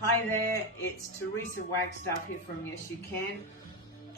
Hi there, it's Teresa Wagstaff here from Yes You Can.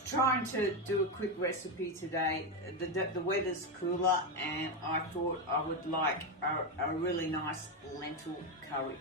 Trying to do a quick recipe today. The weather's cooler and I thought I would like a really nice lentil curry,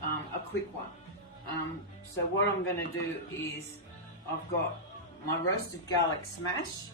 a quick one. So what I'm going to do is I've got my roasted garlic smash,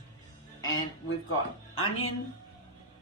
and we've got onion,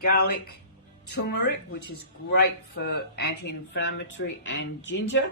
garlic, turmeric, which is great for anti-inflammatory, and ginger,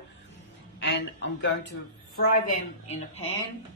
and I'm going to fry them in a pan.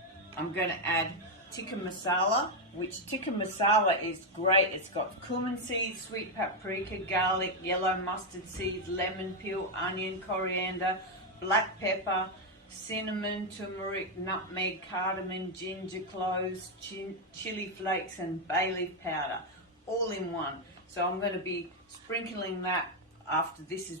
I'm going to add tikka masala, which tikka masala is great. It's got cumin seeds, sweet paprika, garlic, yellow mustard seeds, lemon peel, onion, coriander, black pepper, cinnamon, turmeric, nutmeg, cardamom, ginger, cloves, chili flakes, and bay leaf powder, all in one. So I'm going to be sprinkling that after this is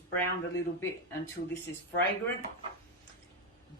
browned a little bit until this is fragrant.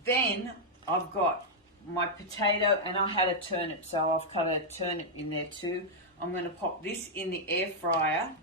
Then I've got my potato, and I had a turnip, so I've cut a turnip in there too. I'm going to pop this in the air fryer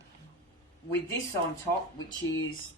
with this on top, which is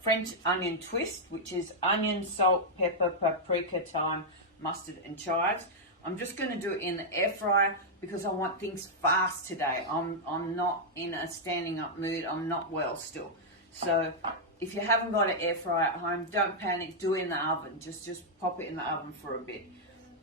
French onion twist, which is onion, salt, pepper, paprika, thyme, mustard, and chives. I'm just going to do it in the air fryer because I want things fast today. I'm not in a standing up mood. I'm not well still. So if you haven't got an air fryer at home, don't panic. Do it in the oven. Just pop it in the oven for a bit.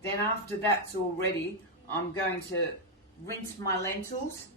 Then after that's all ready, I'm going to rinse my lentils.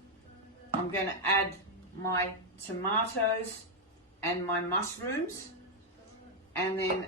I'm going to add my tomatoes and my mushrooms, and then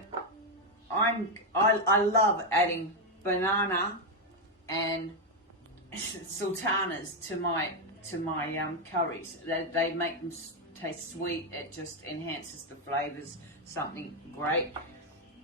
I love adding banana and sultanas to my curries. They make them taste sweet. It just enhances the flavors, something great.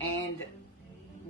And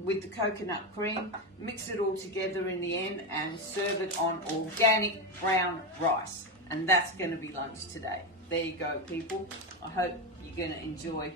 with the coconut cream, mix it all together in the end and serve it on organic brown rice. And that's going to be lunch today. There you go, people. I hope you're going to enjoy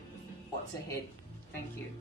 what's ahead. Thank you.